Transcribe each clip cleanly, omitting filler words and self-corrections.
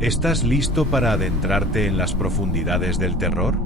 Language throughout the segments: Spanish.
¿Estás listo para adentrarte en las profundidades del terror?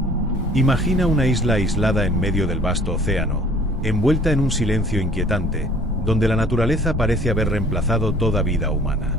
Imagina una isla aislada en medio del vasto océano, envuelta en un silencio inquietante, donde la naturaleza parece haber reemplazado toda vida humana.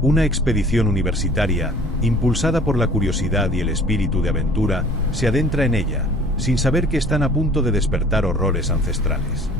Una expedición universitaria, impulsada por la curiosidad y el espíritu de aventura, se adentra en ella, sin saber que están a punto de despertar horrores ancestrales.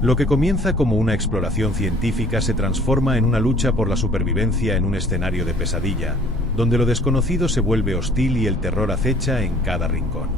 Lo que comienza como una exploración científica se transforma en una lucha por la supervivencia en un escenario de pesadilla, donde lo desconocido se vuelve hostil y el terror acecha en cada rincón.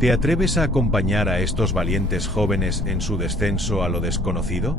¿Te atreves a acompañar a estos valientes jóvenes en su descenso a lo desconocido?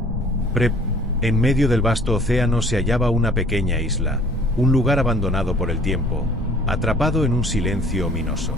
En medio del vasto océano se hallaba una pequeña isla, un lugar abandonado por el tiempo, atrapado en un silencio ominoso.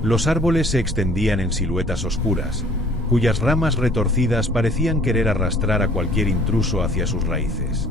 Los árboles se extendían en siluetas oscuras, cuyas ramas retorcidas parecían querer arrastrar a cualquier intruso hacia sus raíces.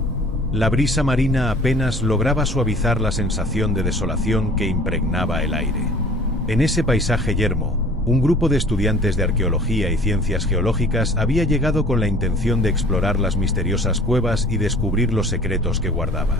La brisa marina apenas lograba suavizar la sensación de desolación que impregnaba el aire. En ese paisaje yermo, un grupo de estudiantes de arqueología y ciencias geológicas había llegado con la intención de explorar las misteriosas cuevas y descubrir los secretos que guardaba.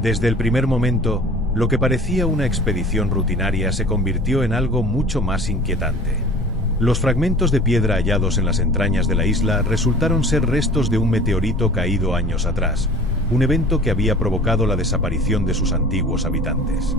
Desde el primer momento, lo que parecía una expedición rutinaria se convirtió en algo mucho más inquietante. Los fragmentos de piedra hallados en las entrañas de la isla resultaron ser restos de un meteorito caído años atrás, un evento que había provocado la desaparición de sus antiguos habitantes.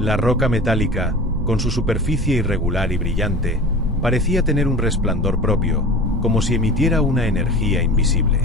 La roca metálica, con su superficie irregular y brillante, parecía tener un resplandor propio, como si emitiera una energía invisible.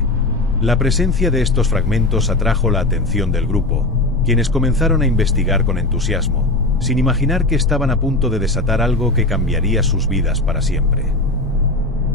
La presencia de estos fragmentos atrajo la atención del grupo, quienes comenzaron a investigar con entusiasmo, sin imaginar que estaban a punto de desatar algo que cambiaría sus vidas para siempre.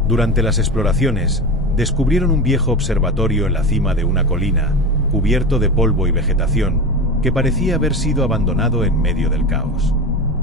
Durante las exploraciones, descubrieron un viejo observatorio en la cima de una colina, cubierto de polvo y vegetación, que parecía haber sido abandonado en medio del caos.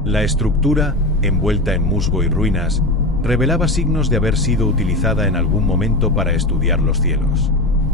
La estructura, envuelta en musgo y ruinas, revelaba signos de haber sido utilizada en algún momento para estudiar los cielos.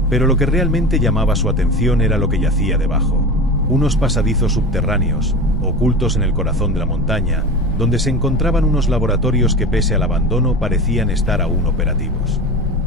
Pero lo que realmente llamaba su atención era lo que yacía debajo. Unos pasadizos subterráneos, ocultos en el corazón de la montaña, donde se encontraban unos laboratorios que pese al abandono parecían estar aún operativos.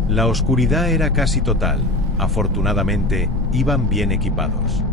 La oscuridad era casi total, afortunadamente, iban bien equipados.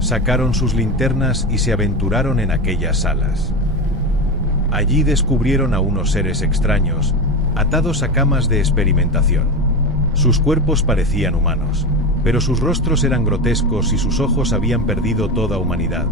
Sacaron sus linternas y se aventuraron en aquellas salas. Allí descubrieron a unos seres extraños, atados a camas de experimentación. Sus cuerpos parecían humanos, pero sus rostros eran grotescos y sus ojos habían perdido toda humanidad,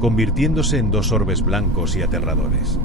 convirtiéndose en dos orbes blancos y aterradores.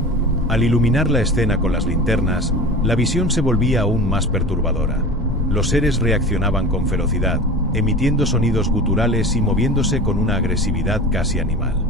Al iluminar la escena con las linternas, la visión se volvía aún más perturbadora. Los seres reaccionaban con ferocidad, emitiendo sonidos guturales y moviéndose con una agresividad casi animal.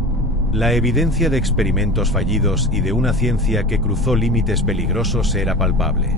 La evidencia de experimentos fallidos y de una ciencia que cruzó límites peligrosos era palpable.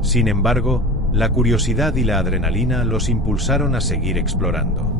Sin embargo, la curiosidad y la adrenalina los impulsaron a seguir explorando.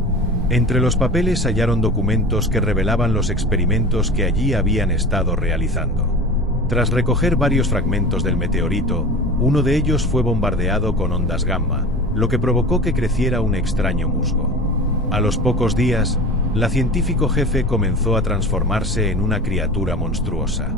Entre los papeles hallaron documentos que revelaban los experimentos que allí habían estado realizando. Tras recoger varios fragmentos del meteorito, uno de ellos fue bombardeado con ondas gamma, lo que provocó que creciera un extraño musgo. A los pocos días, la científico jefe comenzó a transformarse en una criatura monstruosa.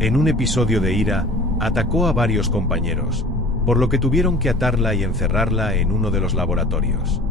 En un episodio de ira, atacó a varios compañeros, por lo que tuvieron que atarla y encerrarla en uno de los laboratorios.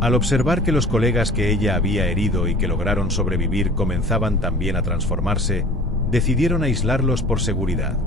Al observar que los colegas que ella había herido y que lograron sobrevivir comenzaban también a transformarse, decidieron aislarlos por seguridad.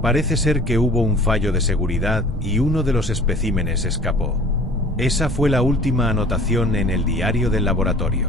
Parece ser que hubo un fallo de seguridad y uno de los especímenes escapó. Esa fue la última anotación en el diario del laboratorio.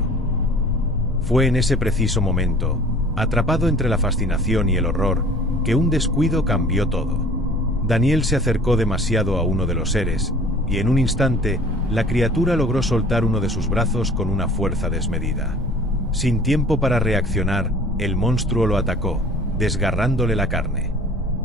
Fue en ese preciso momento, atrapado entre la fascinación y el horror, que un descuido cambió todo. Daniel se acercó demasiado a uno de los seres, y en un instante, la criatura logró soltar uno de sus brazos con una fuerza desmedida. Sin tiempo para reaccionar, el monstruo lo atacó, desgarrándole la carne.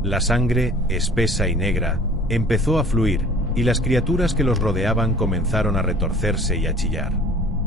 La sangre, espesa y negra, empezó a fluir, y las criaturas que los rodeaban comenzaron a retorcerse y a chillar.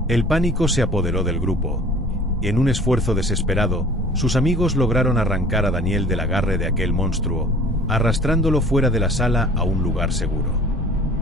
El pánico se apoderó del grupo, y en un esfuerzo desesperado, sus amigos lograron arrancar a Daniel del agarre de aquel monstruo, arrastrándolo fuera de la sala a un lugar seguro.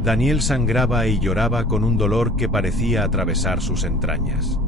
Daniel sangraba y lloraba con un dolor que parecía atravesar sus entrañas.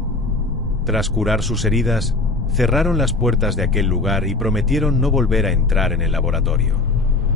Tras curar sus heridas, cerraron las puertas de aquel lugar y prometieron no volver a entrar en el laboratorio.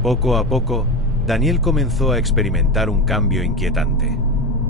Poco a poco, Daniel comenzó a experimentar un cambio inquietante.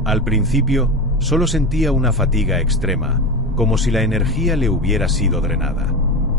Al principio, solo sentía una fatiga extrema, como si la energía le hubiera sido drenada.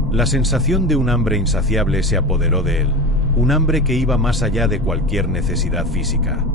La sensación de un hambre insaciable se apoderó de él, un hambre que iba más allá de cualquier necesidad física.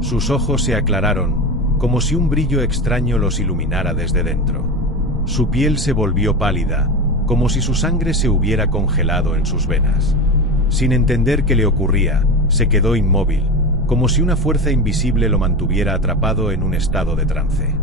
Sus ojos se aclararon, como si un brillo extraño los iluminara desde dentro. Su piel se volvió pálida, como si su sangre se hubiera congelado en sus venas. Sin entender qué le ocurría, se quedó inmóvil, como si una fuerza invisible lo mantuviera atrapado en un estado de trance.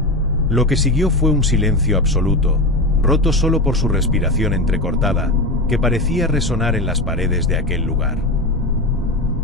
Lo que siguió fue un silencio absoluto, roto solo por su respiración entrecortada, que parecía resonar en las paredes de aquel lugar.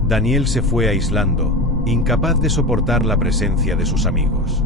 Daniel se fue aislando, incapaz de soportar la presencia de sus amigos.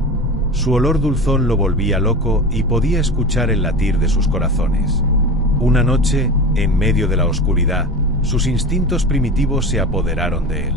Su olor dulzón lo volvía loco y podía escuchar el latir de sus corazones. Una noche, en medio de la oscuridad, sus instintos primitivos se apoderaron de él.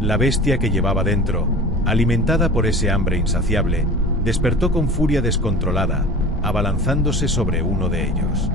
La bestia que llevaba dentro, alimentada por ese hambre insaciable, despertó con furia descontrolada, abalanzándose sobre uno de ellos.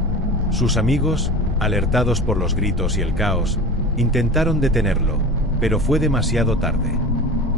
Sus amigos, alertados por los gritos y el caos, intentaron detenerlo, pero fue demasiado tarde.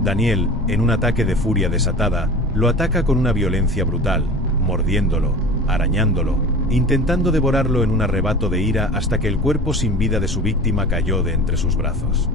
Daniel, en un ataque de furia desatada, lo ataca con una violencia brutal, mordiéndolo, arañándolo, intentando devorarlo en un arrebato de ira hasta que el cuerpo sin vida de su víctima cayó de entre sus brazos.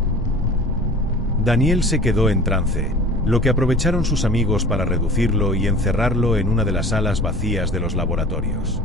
Daniel se quedó en trance, lo que aprovecharon sus amigos para reducirlo y encerrarlo en una de las salas vacías de los laboratorios.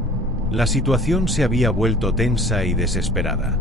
La situación se había vuelto tensa y desesperada.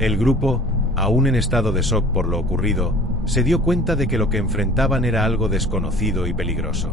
El grupo, aún en estado de shock por lo ocurrido, se dio cuenta de que lo que enfrentaban era algo desconocido y peligroso.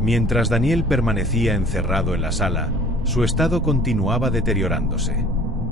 Mientras Daniel permanecía encerrado en la sala, su estado continuaba deteriorándose.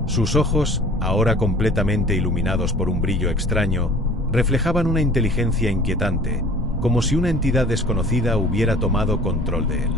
Sus ojos, ahora completamente iluminados por un brillo extraño, reflejaban una inteligencia inquietante, como si una entidad desconocida hubiera tomado control de él.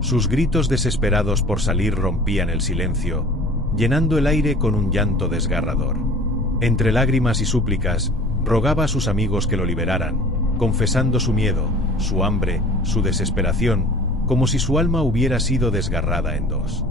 Sus gritos desesperados por salir rompían el silencio, llenando el aire con un llanto desgarrador. Entre lágrimas y súplicas, rogaba a sus amigos que lo liberaran, confesando su miedo, su hambre, su desesperación, como si su alma hubiera sido desgarrada en dos.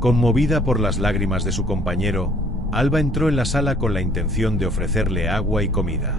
Conmovida por las lágrimas de su compañero, Alba entró en la sala con la intención de ofrecerle agua y comida.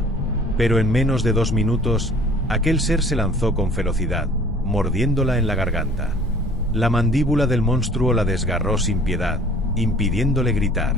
Pero en menos de 2 minutos, aquel ser se lanzó con ferocidad, mordiéndola en la garganta. La mandíbula del monstruo la desgarró sin piedad, impidiéndole gritar.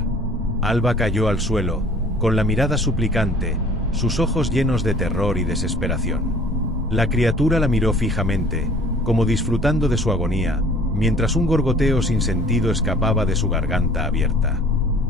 Alba cayó al suelo, con la mirada suplicante, sus ojos llenos de terror y desesperación. La criatura la miró fijamente, como disfrutando de su agonía, mientras un gorgoteo sin sentido escapaba de su garganta abierta.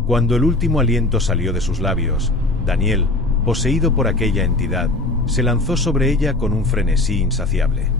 Cuando el último aliento salió de sus labios, Daniel, poseído por aquella entidad, se lanzó sobre ella con un frenesí insaciable.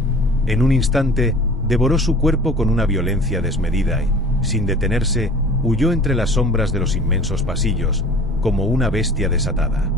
En un instante, devoró su cuerpo con una violencia desmedida y, sin detenerse, huyó entre las sombras de los inmensos pasillos, como una bestia desatada.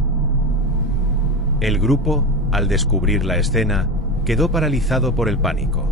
El grupo, al descubrir la escena, quedó paralizado por el pánico.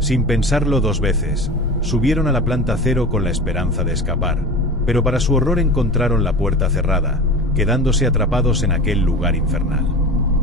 Sin pensarlo 2 veces, subieron a la planta 0 con la esperanza de escapar, pero para su horror encontraron la puerta cerrada, quedándose atrapados en aquel lugar infernal.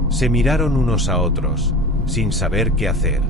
Se miraron unos a otros, sin saber qué hacer.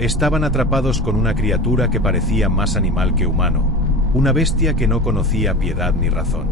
Estaban atrapados con una criatura que parecía más animal que humano, una bestia que no conocía piedad ni razón.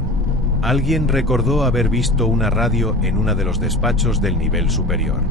Alguien recordó haber visto una radio en uno de los despachos del nivel superior.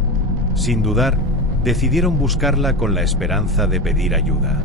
Sin dudar, decidieron buscarla con la esperanza de pedir ayuda.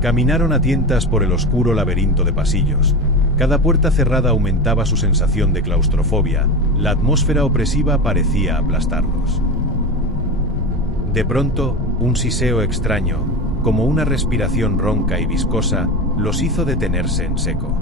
Caminaron a tientas por el oscuro laberinto de pasillos. Cada puerta cerrada aumentaba su sensación de claustrofobia, la atmósfera opresiva parecía aplastarlos. De pronto, un siseo extraño, como una respiración ronca y viscosa, los hizo detenerse en seco.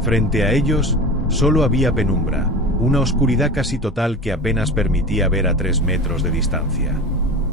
Frente a ellos, solo había penumbra, una oscuridad casi total que apenas permitía ver a 3 metros de distancia.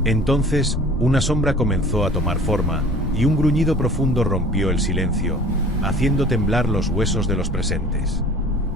Entonces, una sombra comenzó a tomar forma, y un gruñido profundo rompió el silencio, haciendo temblar los huesos de los presentes.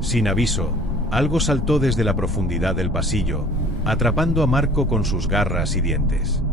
Sin aviso, algo saltó desde la profundidad del pasillo, atrapando a Marco con sus garras y dientes.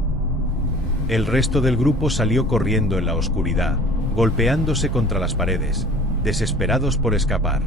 El resto del grupo salió corriendo en la oscuridad, golpeándose contra las paredes, desesperados por escapar.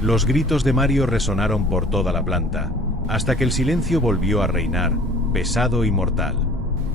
Los gritos de Mario resonaron por toda la planta, hasta que el silencio volvió a reinar, pesado y mortal.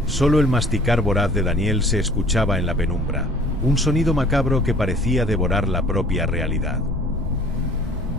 Solo el masticar voraz de Daniel se escuchaba en la penumbra, un sonido macabro que parecía devorar la propia realidad.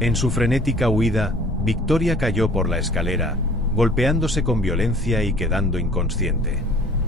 En su frenética huida, Victoria cayó por la escalera, golpeándose con violencia y quedando inconsciente.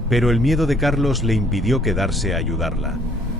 Pero el miedo de Carlos le impidió quedarse a ayudarla.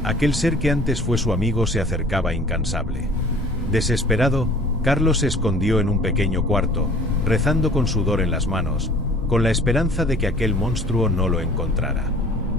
Aquel ser que antes fue su amigo se acercaba incansable. Desesperado, Carlos se escondió en un pequeño cuarto, rezando con sudor en las manos, con la esperanza de que aquel monstruo no lo encontrara.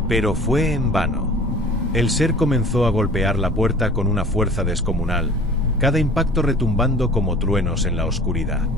Pero fue en vano. El ser comenzó a golpear la puerta con una fuerza descomunal, cada impacto retumbando como truenos en la oscuridad.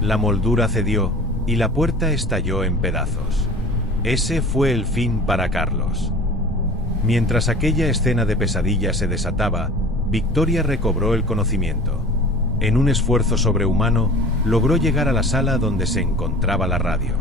La moldura cedió, y la puerta estalló en pedazos. Ese fue el fin para Carlos. Mientras aquella escena de pesadilla se desataba, Victoria recobró el conocimiento. En un esfuerzo sobrehumano, logró llegar a la sala donde se encontraba la radio.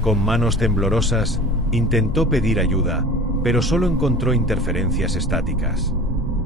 Con manos temblorosas, intentó pedir ayuda, pero solo encontró interferencias estáticas.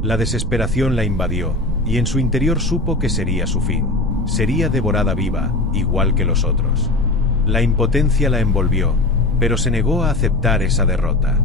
La desesperación la invadió, y en su interior supo que sería su fin. Sería devorada viva, igual que los otros. La impotencia la envolvió, pero se negó a aceptar esa derrota.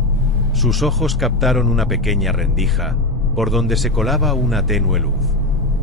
Sus ojos captaron una pequeña rendija, por donde se colaba una tenue luz.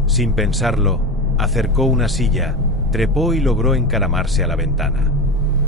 Sin pensarlo, acercó una silla, trepó y logró encaramarse a la ventana.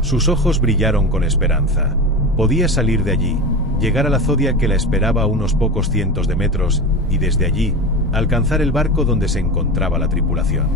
Sus ojos brillaron con esperanza. Podía salir de allí, llegar a la zodia que la esperaba a unos pocos cientos de metros, y desde allí, alcanzar el barco donde se encontraba la tripulación.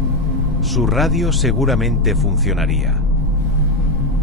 Su radio seguramente funcionaría.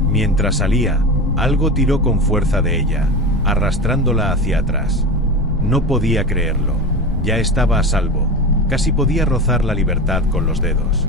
Mientras salía, algo tiró con fuerza de ella, arrastrándola hacia atrás. No podía creerlo. Ya estaba a salvo. Casi podía rozar la libertad con los dedos.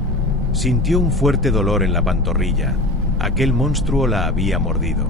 Sintió un fuerte dolor en la pantorrilla. Aquel monstruo la había mordido.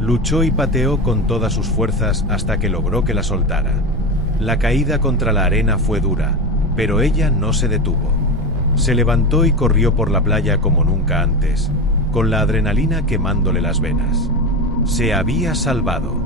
Luchó y pateó con todas sus fuerzas hasta que logró que la soltara. La caída contra la arena fue dura, pero ella no se detuvo. Se levantó y corrió por la playa como nunca antes, con la adrenalina quemándole las venas. Se había salvado.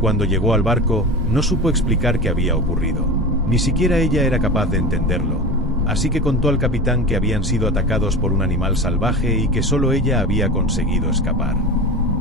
Cuando llegó al barco, no supo explicar qué había ocurrido. Ni siquiera ella era capaz de entenderlo, así que contó al capitán que habían sido atacados por un animal salvaje y que solo ella había conseguido escapar.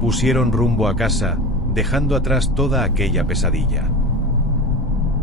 Pusieron rumbo a casa, dejando atrás toda aquella pesadilla.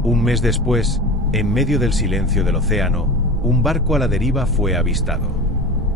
Un mes después, en medio del silencio del océano, un barco a la deriva fue avistado.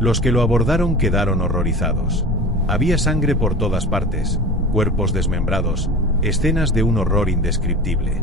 Los que lo abordaron quedaron horrorizados. Había sangre por todas partes, cuerpos desmembrados, escenas de un horror indescriptible.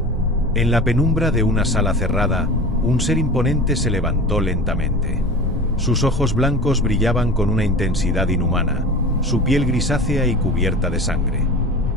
En la penumbra de una sala cerrada, un ser imponente se levantó lentamente. Sus ojos blancos brillaban con una intensidad inhumana, su piel grisácea y cubierta de sangre.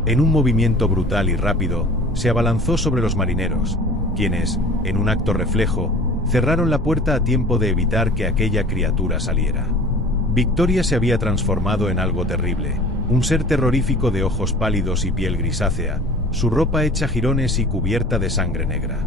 En un movimiento brutal y rápido, se abalanzó sobre los marineros, quienes, en un acto reflejo, cerraron la puerta a tiempo de evitar que aquella criatura saliera. Victoria se había transformado en algo terrible, un ser terrorífico de ojos pálidos y piel grisácea, su ropa hecha jirones y cubierta de sangre negra.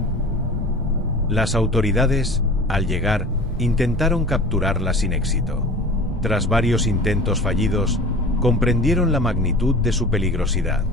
Las autoridades, al llegar, intentaron capturarla sin éxito. Tras varios intentos fallidos, comprendieron la magnitud de su peligrosidad.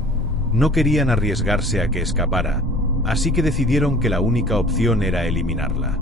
No querían arriesgarse a que escapara, así que decidieron que la única opción era eliminarla.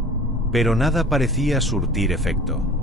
Pero nada parecía surtir efecto.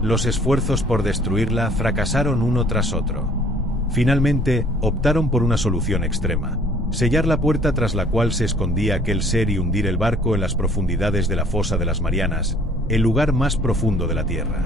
Los esfuerzos por destruirla fracasaron uno tras otro. Finalmente, optaron por una solución extrema: sellar la puerta tras la cual se escondía aquel ser y hundir el barco en las profundidades de la fosa de las Marianas, el lugar más profundo de la Tierra.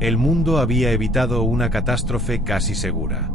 El mundo había evitado una catástrofe casi segura.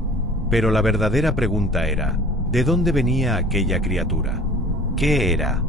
Pero la verdadera pregunta era, ¿de dónde venía aquella criatura? ¿Qué era?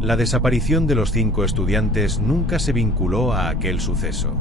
La desaparición de los 5 estudiantes nunca se vinculó a aquel suceso.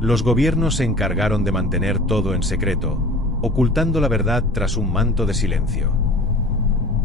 Los gobiernos se encargaron de mantener todo en secreto, ocultando la verdad tras un manto de silencio.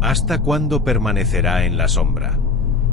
¿Hasta cuándo permanecerá en la sombra?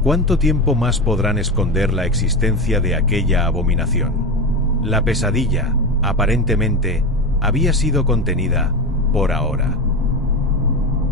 ¿Cuánto tiempo más podrán esconder la existencia de aquella abominación? La pesadilla, aparentemente, había sido contenida, por ahora.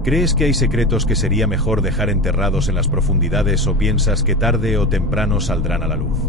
¿Crees que hay secretos que sería mejor dejar enterrados en las profundidades o piensas que tarde o temprano saldrán a la luz?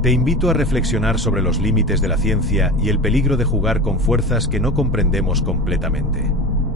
Te invito a reflexionar sobre los límites de la ciencia y el peligro de jugar con fuerzas que no comprendemos completamente.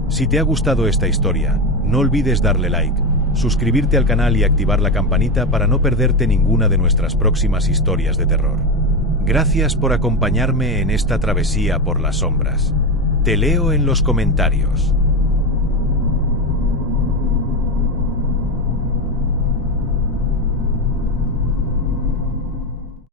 Si te ha gustado esta historia, no olvides darle like, suscribirte al canal y activar la campanita para no perderte ninguna de nuestras próximas historias de terror. Gracias por acompañarme en esta travesía por las sombras. Te leo en los comentarios.